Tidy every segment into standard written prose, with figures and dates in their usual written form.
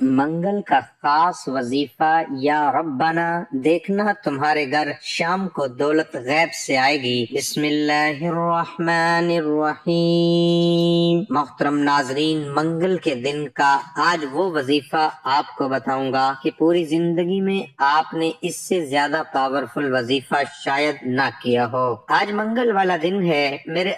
منگل کا خاص وظیفہ یا ربنا دیکھنا تمہارے گھر شام کو دولت غیب سے آئے گی۔ بسم اللہ الرحمن الرحیم۔ محترم ناظرین، منگل کے دن کا آج وہ وظیفہ آپ کو بتاؤں گا کہ پوری زندگی میں آپ نے اس سے زیادہ پاورفل وظیفہ شاید نہ کیا ہو۔ آج منگل والا دن ہے میرے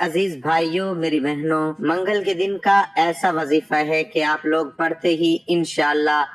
عزیز بھائیوں، میری بہنوں۔ منگل کے دن کا ایسا وظیفہ ہے کہ آپ لوگ پڑھتے ہی انشاءاللہ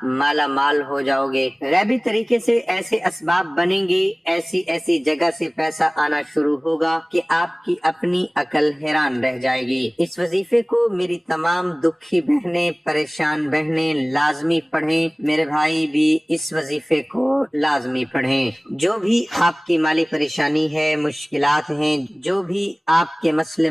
مالا مال ہو جاؤ گے۔ غیبی طریقے سے ایسے اسباب بنیں گے، ایسی جگہ سے پیسہ آنا شروع ہوگا کہ آپ کی اپنی عقل حیران رہ جائے گی۔ اس وظیفے کو میری تمام دکھی بہنیں، پریشان بہنیں لازمی پڑھیں۔ میرے بھائی بھی اس وظیفے کو لازمی پڑھیں۔ جو بھی آپ کی مالی پریشانی ہے، مشکلات ہیں، جو بھی آپ کے مسئلے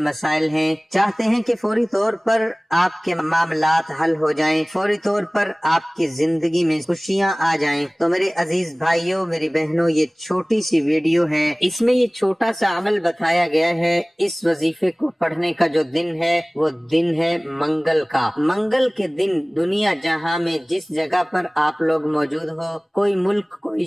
مسائل ہیں، چاہتے ہیں کہ فوری طور پر آپ کے معاملات حل ہو جائیں، فوری طور پر آپ کی زندگی میں خوشیاں آ جائیں، تو میرے عزیز بھائیوں، میری بہنوں، یہ چھوٹی سی ویڈیو ہے، اس میں یہ چھوٹا سا عمل بتایا گیا ہے۔ اس وظیفے کو پڑھنے کا جو دن ہے وہ دن ہے منگل کا۔ منگل کے دن دنیا جہاں میں جس جگہ پر آپ لوگ موجود ہو، کوئی ملک، کوئی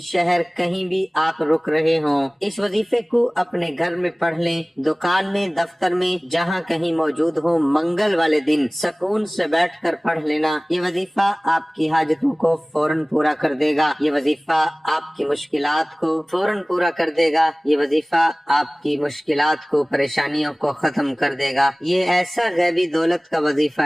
شہر، کہیں بھی آپ رک رہے ہوں، اس وظیفے کو اپنے گھر میں پڑھ لیں، دکان میں، دفتر میں، جہاں کہیں موجود ہو، منگل والے دن سکون سے بیٹھ کر پڑھ لینا۔ یہ وظیفہ آپ کی حاجتوں کو فوراً پورا کر دے گا، یہ وظیفہ آپ کی مشکلات کو فوراً پورا کر دے گا، یہ وظیفہ آپ کی مشکلات کو، پریشانیوں کو ختم کر دے گا۔ یہ ایسا غیبی دولت کا وظیفہ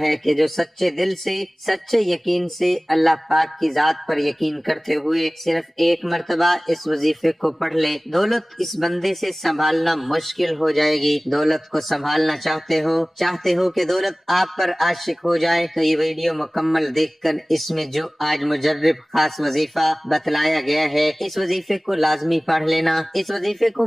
ہے کہ جو سچے دل سے، سچے یقین سے، اللہ پاک کی ذات پر یقین کرتے ہوئے صرف ایک مرتبہ اس وظیفے کو پڑھ لے، دولت اس بندے سے سنبھالنا مشکل ہو جائے گی۔ دولت کو سنبھالنا چاہتے ہو کہ دولت آپ پر عاشق ہو جائے، تو یہ ویڈیو مکمل دیکھ کر اس میں جو آج مجرب خاص وظیفہ بتلایا گیا ہے، اس وظیفے کو لازمی پڑھ لینا۔ اس وظیفے کو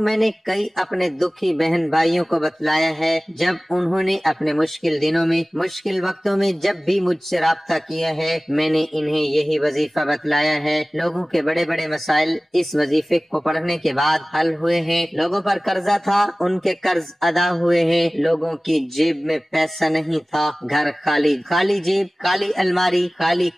میں نے کئی اپنے دکھی بہن بھائیوں کو بتلایا ہے، جب انہوں نے اپنے مشکل دنوں میں، مشکل وقتوں میں جب بھی مجھ سے رابطہ کیا ہے، میں نے انہیں یہی وظیفہ بتلایا ہے۔ لوگوں کے بڑے بڑے مسائل اس وظیفے کو پڑھنے کے بعد حل ہوئے ہیں۔ لوگوں پر قرضہ تھا، ان کے قرض ادا ہوئے ہیں۔ لوگوں کی جیب میں پیسہ نہیں تھا، گھر خالی، خالی جیب، خالی الماری، خالی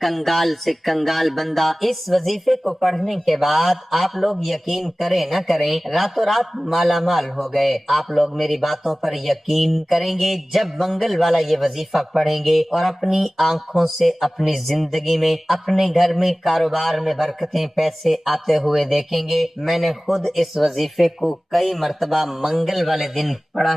کنگال سے کنگال بندہ۔ اس وظیفے کو پڑھنے کے بعد آپ لوگ یقین کریں نہ کریں، راتوں رات مالا مال ہو گئے۔ آپ لوگ میری باتوں پر یقین کریں گے جب منگل والا یہ وظیفہ پڑھیں گے اور اپنی آنکھوں سے اپنی زندگی میں، اپنے گھر میں، کاروبار میں برکتیں، پیسے آتے ہوئے دیکھیں گے۔ میں نے خود اس وظیفے کو کئی مرتبہ منگل والے دن پڑھا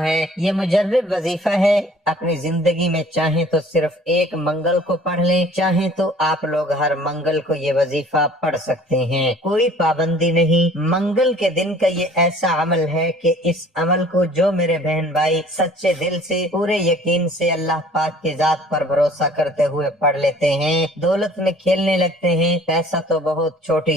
ہے۔ یہ مجرب وظیفہ ہے، اپنی زندگی میں چاہیں تو صرف ایک منگل کو پڑھ لیں، چاہیں تو آپ لوگ ہر منگل کو یہ وظیفہ پڑھ سکتے ہیں، کوئی پابندی نہیں۔ منگل کے دن کا یہ ایسا عمل ہے کہ اس عمل کو جو میرے بہن بھائی سچے دل سے، پورے یقین سے، اللہ پاک کی ذات پر بھروسہ کرتے ہوئے پڑھ لیتے ہیں، دولت میں کھیلنے لگتے ہیں۔ پیسہ تو بہت چھوٹی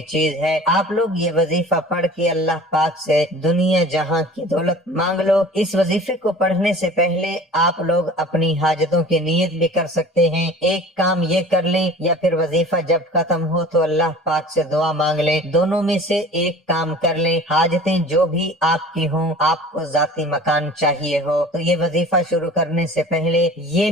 چیز ہے، آپ لوگ یہ وظیفہ پڑھ کے اللہ پاک سے دنیا جہاں کی دولت مانگ لو۔ اس وظیفے کو پڑھنے سے پہلے آپ لوگ اپنی حاجتوں کی نیت بھی کر سکتے ہیں۔ ایک کام یہ کر لیں، یا پھر وظیفہ جب ختم ہو تو اللہ پاک سے دعا مانگ لیں، دونوں میں سے ایک کام کر لیں۔ حاجتیں جو بھی آپ کی ہوں، آپ کو ذاتی مکان چاہیے ہو تو یہ وظیفہ شروع کرنے سے پہلے یہ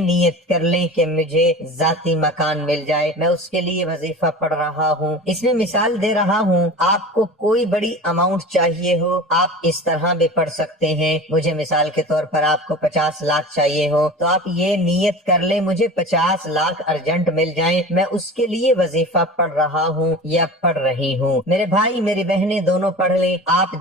نیت کر لیں کہ مجھے ذاتی مکان مل جائے، میں اس کے لیے وظیفہ پڑھ رہا ہوں۔ اس میں مثال دے رہا ہوں، آپ کو کوئی بڑی اماؤنٹ چاہیے ہو، آپ اس طرح بھی پڑھ سکتے ہیں۔ مجھے مثال کے طور پر آپ کو 50 لاکھ چاہیے ہو تو آپ یہ نیت کر لیں مجھے 50 لاکھ ارجنٹ مل جائیں، میں اس کے لیے وظیفہ پڑھ رہا ہوں یا پڑھ رہی ہوں۔ میرے بھائی میری بہنیں دونوں پڑھ لیں۔ آپ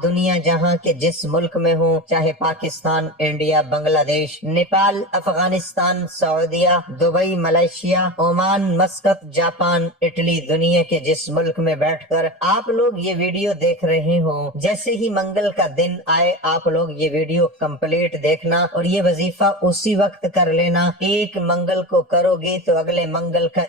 دنیا جہاں کے جس ملک میں ہوں، چاہے پاکستان، انڈیا، بنگلہ دیش، نیپال، افغانستان، سعودیہ، Dubai, Malaysia, Oman, Muscat, Japan, Italy, دنیا کے جس ملک میں بیٹھ کر آپ لوگ یہ ویڈیو دیکھ رہے ہوں، جیسے ہی منگل کا دن آئے آپ لوگ یہ ویڈیو کمپلیٹ دیکھنا اور یہ وظیفہ اسی وقت کر لینا۔ ایک منگل کو کرو گے تو اگلے منگل کا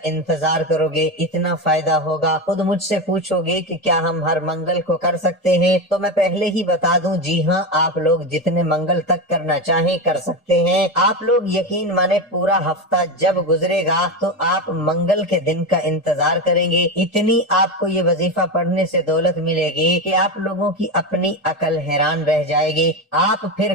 انتظار کرو گے، اتنا فائدہ ہوگا۔ خود مجھ سے پوچھو گے کہ کیا ہم ہر منگل کو کر سکتے ہیں، تو میں پہلے ہی بتا دوں، جی ہاں، آپ لوگ جتنے منگل تک کرنا چاہیں کر سکتے ہیں۔ آپ لوگ یقین مانے پورا ہفتہ جب گزرے گا تو آپ منگل کے دن کا انتظار کریں گے، اتنی آپ کو یہ وظیفہ پڑھنے سے دولت ملے گی کہ آپ لوگوں کی اپنی عقل حیران رہ جائے گی۔ آپ پھر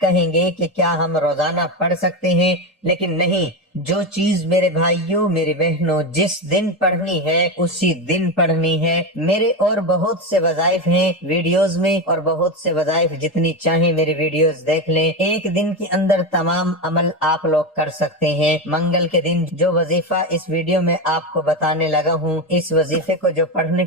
کہیں گے کہ کیا ہم روزانہ پڑھ سکتے ہیں، لیکن نہیں، جو چیز میرے بھائیوں میری بہنوں جس دن پڑھنی ہے اسی دن پڑھنی ہے۔ میرے اور بہت سے وظائف ہیں ویڈیوز میں، اور بہت سے وظائف جتنی چاہیں میری ویڈیوز دیکھ لیں، ایک دن کے اندر تمام عمل آپ لوگ کر سکتے ہیں۔ منگل کے دن جو وظیفہ اس ویڈیو میں آپ کو بتانے لگا ہوں، اس وظیفے کو جو پڑھنے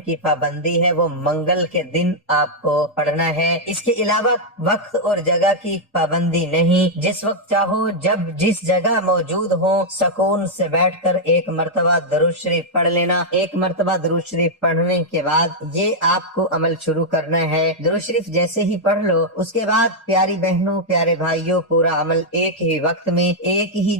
کی پابندی ہے وہ منگل کے دن آپ کو پڑھنا ہے۔ اس کے علاوہ وقت اور جگہ کی پابندی نہیں، جس وقت چاہو جب جس جگہ موجود ہو سکون سے بیٹھ کر ایک مرتبہ درود شریف پڑھ لینا۔ ایک مرتبہ درود شریف پڑھنے کے بعد یہ آپ کو عمل شروع کرنا ہے۔ درود شریف جیسے ہی پڑھ لو اس کے بعد پیاری بہنوں پیارے بھائیوں پورا عمل ایک ہی وقت میں ایک ہی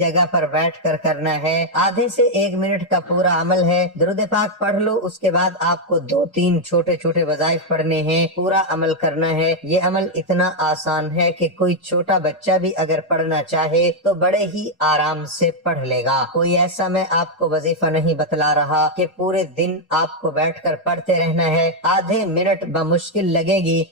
جگہ پر بیٹھ کر کرنا ہے۔ آدھے سے 1 منٹ کا پورا عمل ہے۔ درود پاک پڑھ لو، اس کے بعد آپ کو 2-3 چھوٹے چھوٹے وظائف پڑھنے ہیں، پورا عمل کرنا ہے۔ یہ عمل اتنا آسان ہے کہ کوئی چھوٹا بچہ بھی اگر پڑھنا چاہے تو بڑے ہی آرام سے پڑھ لے گا۔ کوئی ایسا میں آپ کو وظیفہ نہیں بتلا رہا کہ پورے دن آپ کو بیٹھ کر پڑھتے رہنا ہے۔ آدھے منٹ بمشکل لگے گی،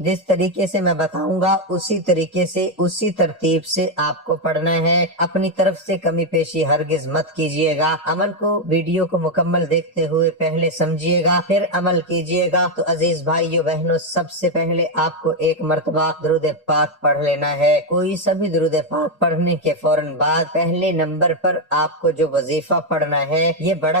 جس طریقے سے میں بتاؤں گا اسی طریقے سے اسی ترتیب سے آپ کو پڑھنا ہے۔ اپنی طرف سے کمی پیشی ہرگز مت کیجیے گا۔ عمل کو ویڈیو کو مکمل دیکھتے ہوئے پہلے سمجھیے گا پھر عمل کیجیے گا۔ تو عزیز بھائیو بہنوں، سب سے پہلے آپ کو 1 مرتبہ درود پاک پڑھ لینا ہے۔ کوئی سبھی درود پاک پڑھنے کے فوراً بعد پہلے نمبر پر آپ کو جو وظیفہ پڑھنا ہے یہ بڑا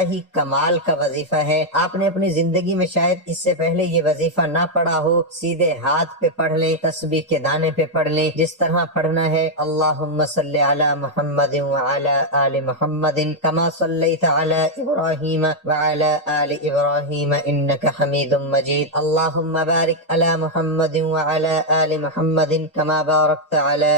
ہی کمال کا وظیفہ ہے۔ آپ نے اپنی زندگی میں شاید اس سے پہلے یہ وظیفہ نہ پڑھا ہو، سیدھے ہاتھ پہ پڑھ لیں، تسبیح کے دانے پہ پڑھ لیں۔ جس طرح پڑھنا ہے اللہم صلی علی محمد وعلی آل محمد کما صلیت علی ابراہیم وعلی آل ابراہیم انک حمید مجید، اللہم بارک علی محمد وعلی آل محمد کما بارکت علی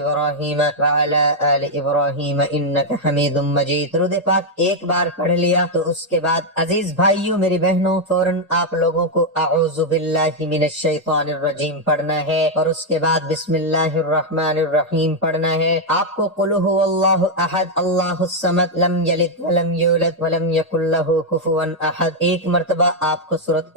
ابراہیم وعلی آل ابراہیم انک حمید مجید۔ درود پاک ایک بار پڑھ لیا تو اس کے بعد عزیز بھائیوں میری بہنوں فوراً آپ لوگوں کو اعوذ باللہ من الشیطان الرجیم پڑھنا ہے، اور اس کے بعد بسم اللہ الرحمن الرحیم پڑھنا ہے۔ آپ کو قل هو اللہ احد اللہ الصمد لم یلد ولم یولد ولم یکن لہ کفوا احد، ایک مرتبہ آپ کو سورۃ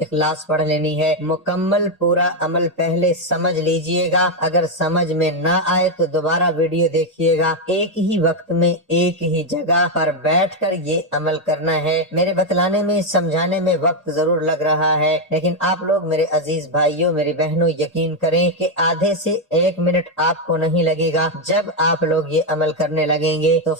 اخلاص پڑھ لینی ہے۔ مکمل پورا عمل پہلے سمجھ لیجئے گا، اگر سمجھ میں نہ آئے تو دوبارہ ویڈیو دیکھیے گا۔ ایک ہی وقت میں ایک ہی جگہ پر بیٹھ کر یہ عمل کرنا ہے۔ میرے بتلانے میں سمجھانے میں وقت ضرور لگ رہا ہے، لیکن آپ لوگ میرے عزیز بھائیوں میری بہنوں یقین کریں کہ آدھے سے 1 منٹ آپ کو نہیں لگے گا۔ جب آپ لوگ یہ عمل کرنے لگیں گے تو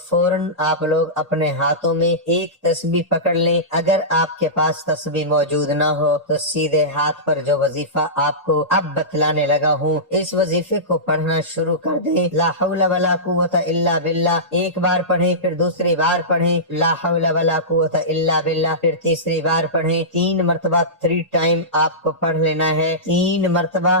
فوراً آپ لوگ اپنے ہاتھوں میں ایک تسبیح پکڑ لیں۔ اگر آپ کے پاس تسبیح موجود نہ ہو تو سیدھے ہاتھ پر جو وظیفہ آپ کو اب بتلانے لگا ہوں اس وظیفے کو پڑھنا شروع کر دیں۔ لا حول ولا قوت الا باللہ ایک بار پڑھیں، پھر دوسری بار پڑھیں لا حول ولا قوت الا باللہ، پھر تیسری بار پڑھیں۔ 3 مرتبہ 3 ٹائم آپ کو پڑھ لینا ہے۔ 3 مرتبہ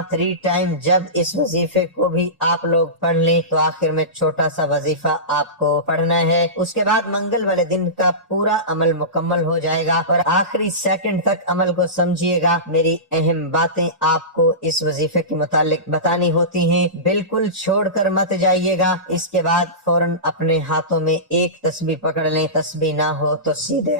3 ٹائم جب اس وظیفے کو بھی آپ لوگ پڑھ لیں تو آخر میں چھوٹا سا وظیفہ آپ کو پڑھنا ہے۔ اس کے بعد منگل والے دن کا پورا عمل مکمل ہو جائے گا، اور آخری سیکنڈ تک عمل کو سمجھیے گا۔ میری اہم باتیں آپ کو اس وظیفے کے متعلق بتانی ہوتی ہیں، بالکل چھوڑ کر مت جائیے گا۔ اس کے بعد فوراً اپنے ہاتھوں میں ایک تسبیح پکڑ لیں، تسبیح نہ ہو تو سیدھے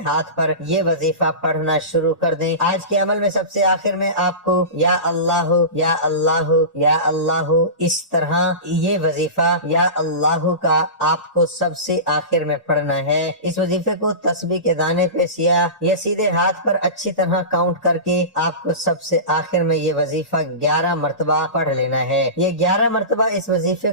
ہاتھ پر یہ وظیفہ پڑھنا شروع کر دیں۔ آج کے عمل میں سب سے آخر میں آپ کو یا اللہ یا اللہ یا اللہ اس طرح یہ وظیفہ یا اللہ کا آپ کو سب سے آخر میں پڑھنا ہے۔ اس وظیفے کو تسبیح کے دانے پہ یا سیدھے ہاتھ پر اچھی طرح کاؤنٹ کر کے آپ کو سب سے آخر میں یہ وظیفہ 11 مرتبہ پڑھ لینا ہے۔ یہ 11 مرتبہ اس وظیفے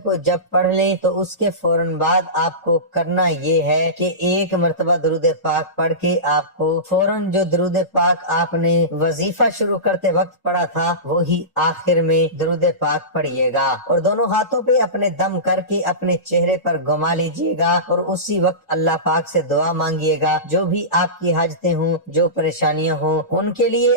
کو جب پڑھ لیں تو اس کے فوراً بعد آپ کو کرنا یہ ہے کہ 1 مرتبہ درود پاک پڑھ کے آپ کو فوراً جو درود پاک آپ نے وظیفہ شروع کرتے وقت پڑھا تھا وہی آخر میں درود پاک پڑھیے گا، اور دونوں ہاتھوں پہ اپنے دم کر کے اپنے چہرے پر گھما لیجیے گا، اور اسی وقت اللہ پاک سے دعا مانگیے گا۔ جو بھی آپ کی حاجتیں ہوں، جو پریشانیاں ہوں، ان کے لیے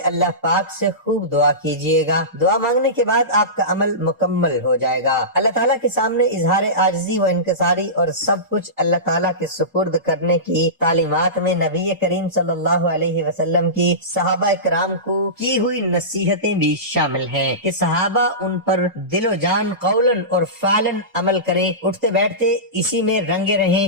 اللہ پاک سے خوب دعا کیجیے گا۔ دعا مانگنے کے بعد آپ کا عمل مکمل ہو جائے گا۔ اللہ تعالیٰ کے سامنے اظہار عاجزی و انکساری اور سب کچھ اللہ تعالیٰ کے سپرد کرنے کی تعلیمات میں نبی کریم صلی اللہ علیہ وسلم کی صحابہ کرام کو کی ہوئی نصیحتیں بھی شامل ہیں کہ صحابہ ان پر دل و جان قولاً اور فعلاً عمل کریں، اٹھتے بیٹھتے اسی میں رنگے رہیں۔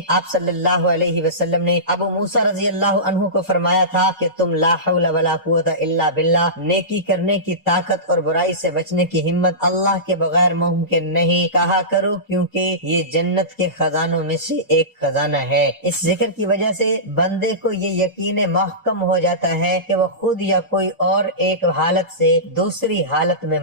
آپ صلی اللہ علیہ وسلم نے ابو موسیٰ رضی اللہ عنہ کو فرمایا تھا کہ تم لا حول ولا قوت الا باللہ، نیکی کرنے کی طاقت اور برائی سے بچنے کی ہمت اللہ کے بغیر ممکن نہیں، کہا کرو کیونکہ یہ جنت کے خزانوں میں سے ایک خزانہ جانا ہے۔ اس ذکر کی وجہ سے بندے کو یہ یقین محکم ہو جاتا ہے کہ وہ خود یا کوئی اور ایک حالت سے دوسری حالت میں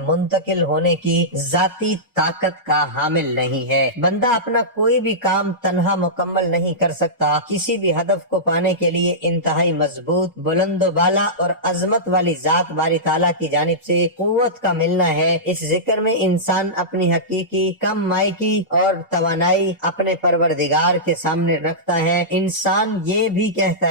منتقل ہونے کی ذاتی طاقت کا حامل نہیں ہے۔ بندہ اپنا کوئی بھی کام تنہا مکمل نہیں کر سکتا۔ کسی بھی ہدف کو پانے کے لیے انتہائی مضبوط، بلند و بالا اور عظمت والی ذات باری تعالیٰ کی جانب سے قوت کا ملنا ہے۔ اس ذکر میں انسان اپنی حقیقی کم مائکی اور توانائی اپنے پروردگار کے سامنے رکھتا ہے۔ انسان یہ بھی کہتا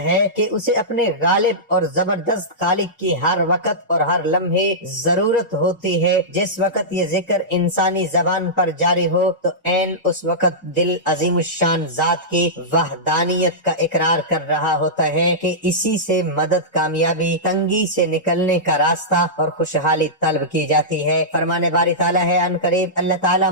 ہے کہ اسے اپنے غالب اور زبردست خالق کی ہر وقت اور ہر لمحے ضرورت ہوتی ہے۔ جس وقت یہ ذکر انسانی زبان پر جاری ہو تو عین اس وقت دل عظیم الشان ذات کی وحدانیت کا اقرار کر رہا ہوتا ہے کہ اسی سے مدد، کامیابی، تنگی سے نکلنے کا راستہ اور خوشحالی طلب کی جاتی ہے۔ فرمانے باری تعالیٰ ہے ان قریب اللہ تعالیٰ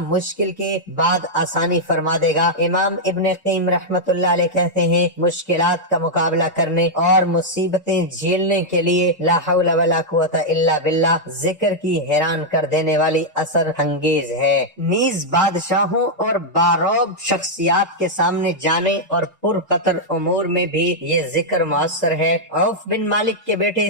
مشکل کے بعد آسانی فرما دے گا۔ امام ابن قیم رحمت اللہ علیہ کہتے ہیں مشکلات کا مقابلہ کرنے اور مصیبتیں جھیلنے کے لیے لا حول ولا قوت الا باللہ ذکر کی حیران کر دینے والی اثر انگیز ہے۔ نیز بادشاہوں اور باروب شخصیات کے سامنے جانے اور پر خطر امور میں بھی یہ ذکر مؤثر ہے۔ عوف بن مالک کے بیٹے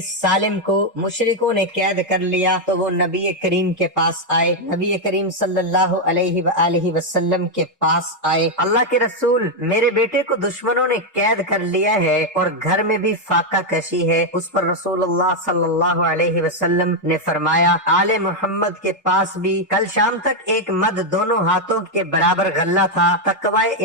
سالم کو مشرکوں نے قید کر لیا تو وہ نبی کریم کے پاس آئے۔ نبی کریم صلی اللہ علیہ وآلہ وسلم کے پاس آئے، اللہ کے رسول میرے بیٹے کو دشمنوں نے قید کر لیا ہے اور گھر میں بھی فاقہ کشی ہے۔ اس پر رسول اللہ صلی اللہ علیہ وسلم نے فرمایا آل محمد کے پاس بھی کل شام تک ایک مد دونوں ہاتھوں کے برابر غلہ تھا۔ تقوی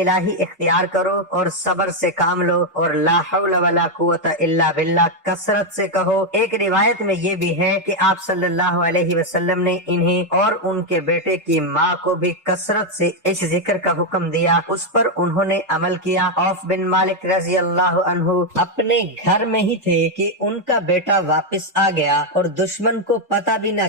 الہی اختیار کرو اور صبر سے کام لو اور لا حول ولا قوت الا باللہ کثرت سے کہو۔ ایک روایت میں یہ بھی ہے کہ آپ صلی اللہ علیہ وسلم نے انہیں اور ان کے بیٹے کی ماں کو بھی کثرت سے اس ذکر کا حکم دیا، اس پر انہوں نے عمل کیا۔ عوف بن مالک رضی اللہ عنہ اپنے گھر میں ہی تھے کہ ان کا بیٹا واپس آ گیا اور دشمن کو پتہ بھی نہ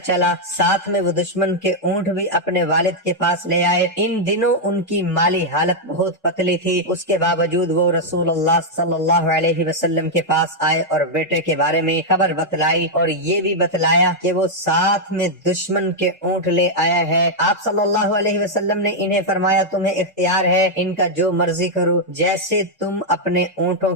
چلا۔ ساتھ میں وہ دشمن کے اونٹ بھی اپنے والد کے پاس لے آئے۔ ان دنوں ان کی مالی حالت بہت پتلی تھی، اس کے باوجود وہ رسول اللہ صلی اللہ علیہ وسلم کے پاس آئے اور بیٹے کے بارے میں خبر بتلائی اور یہ بھی بتلایا کہ وہ ساتھ میں دشمن کے اونٹ لے آیا ہے۔ آپ صلی اللہ علیہ وسلم نے انہیں فرمایا تمہیں اختیار ہے ان کا جو مرضی کرو، جیسے تم اپنے اونٹوں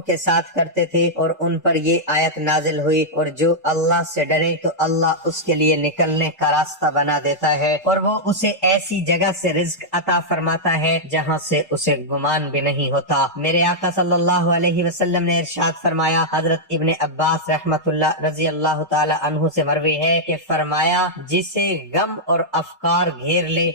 کے ساتھ کرتے تھے۔ اور ان پر یہ آیت نازل ہوئی اور جو اللہ سے ڈرے تو اللہ اس کے لیے نکلنے کا راستہ بنا دیتا ہے اور وہ اسے ایسی جگہ سے رزق عطا فرماتا ہے جہاں سے اسے گمان بھی نہیں ہوتا۔ میرے آقا صلی اللہ علیہ وسلم نے ارشاد فرمایا، حضرت ابن عباس رحمت اللہ رضی اللہ تعالی عنہ سے مروی ہے کہ فرمایا جسے غم اور افکار گھیر لے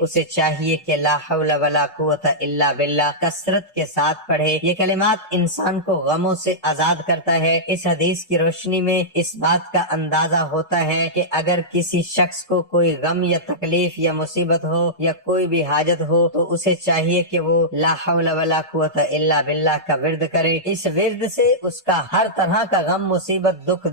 اسے چاہیے کہ لا حول ولا قوت الا باللہ کثرت کے ساتھ پڑھے۔ یہ کلمات انسان کو غموں سے آزاد کرتا ہے۔ اس حدیث کی روشنی میں اس بات کا اندازہ ہوتا ہے کہ اگر کسی شخص کو کوئی غم یا تکلیف یا مصیبت ہو یا کوئی بھی حاجت ہو تو اسے چاہیے کہ وہ لا حول ولا قوت الا باللہ کا ورد کرے۔ اس ورد سے اس کا ہر طرح کا غم، مصیبت، دکھ،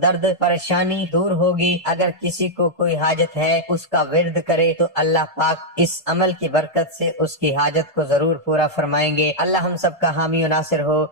درد، پریشانی دور ہوگی۔ اگر کسی کو کوئی حاجت ہے اس کا ورد کرے تو اللہ پاک اس عمل کی برکت سے اس کی حاجت کو ضرور پورا فرمائیں گے۔ اللہ ہم سب کا حامی و ناصر ہو۔